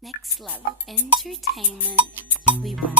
Next Level Entertainment. We run it.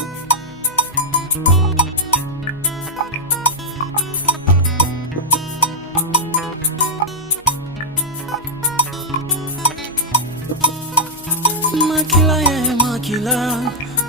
Makila ye makila,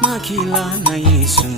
makila na Yesu.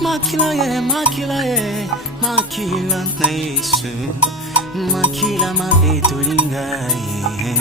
Makila ye makila na Yesu. Makila mabetolinga ye.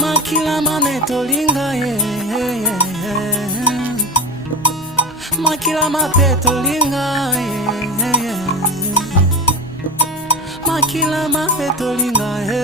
Makila mabetolinga ye. Makila mabetolinga ye. Makila mabetolinga ye.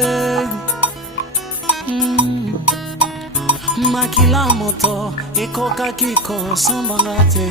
Makila moto ekoka kiko sombanga te.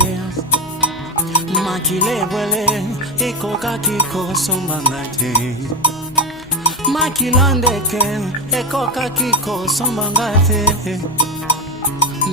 Makile bwele ekoka kiko sombanga te. Makila ndeke ekoka kiko sombanga te.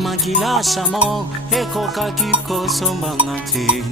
Makila shamo ekoka kiko sombanga te.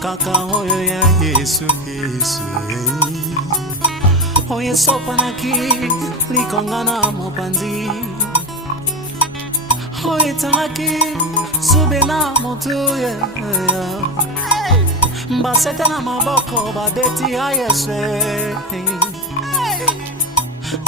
Kaka hoyo ya Yesu Yesu. Oye sopanaki likongana mopanzi. Oye tanaki subena motuye. Mbasete na maboko badeti ya Yesu.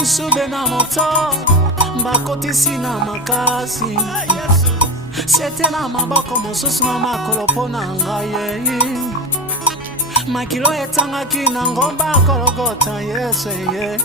Subena moto mbakotisi na makasi. Sete na maboko mosusu na makolopo na ngaye. Makilo etangaki na ngomba kologota Yesu ye.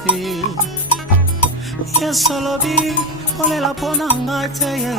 Yesu lobi bolela pona ngate ye.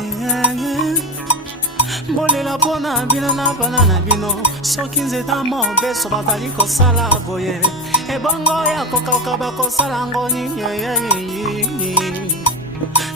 Bolela pona bino na banana bino. Soki nzeta mo beso batali kosala boye. Ebongo ya kokauka bakosala ngoni ye.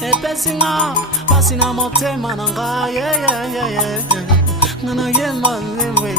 Epesinga pasi na motema na ngaye. Ngana yemba nzemwe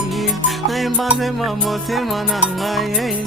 na yemba nzemba motema na ngaye.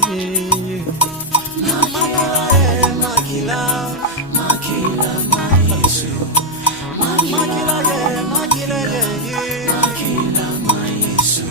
Makila na Yesu. Makila na Yesu.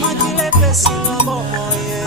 Makile pesi na bomo ye.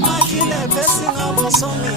Makile pesi na bosomi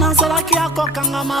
Nazalaki ako kangama,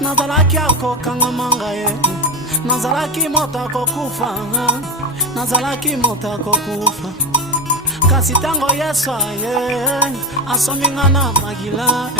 nazalaki ako kangama ngaye. Nazalaki moto ako kufa, nazalaki moto ako kufa. Kasi tango Yesu aye, asomi nga na magila.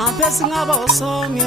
Ampesi nga bosomi,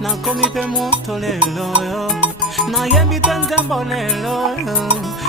nakomi pe moto lelo. Na yembi tentembo lelo,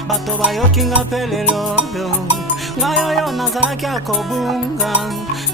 bato bayoki nga pe lelo. Ngayo yo nazalaki ako bunga,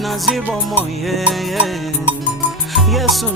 nazibo moye. Yesu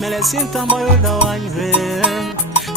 melezi ntambo yuda wanywe.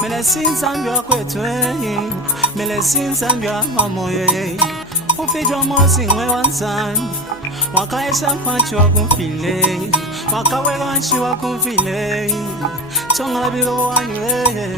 Melezi nzambi wa kwetwe, melezi nzambi wa mamoye. Ufijwa mozi mwe wanzambi, wakaesa mfanchi wa kumfile. Wakawela wanchi wa kumfile, tonga la bilo wanywe.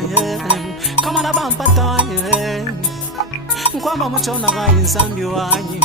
Kama na bampata wanywe, nkwamba mchona gai nzambi wanyi.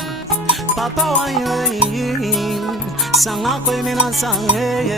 Papa wanyi sanga kweme na sange.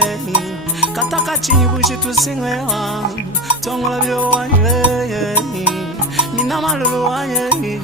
Kataka chini bushi tusingwewa, tongola bio wanyi. Nina malulu wanyi.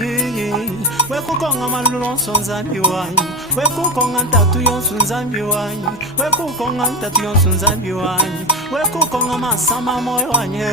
Wekukonga malulu nzambi wanyi. Wekukonga ntatu yonsu nzambi wanyi. Wekukonga ntatu yonsu nzambi wanyi. Wekukonga masama moyo wanyi.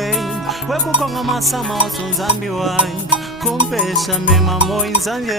Wekukonga masama osu nzambi wanyi. Kumpesha mema moyo nzambi.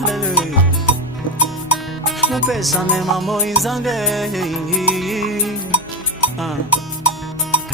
Hallelujah. Kumpesha mema moyo nzambi.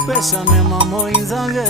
Pesa mema moyo nzambi.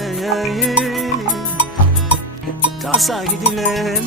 Tasagidile.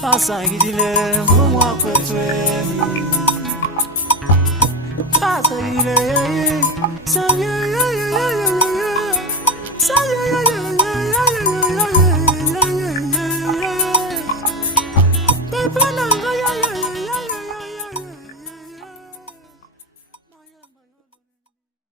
Tasagidile mwa kwetwe. Tasagidile. Sa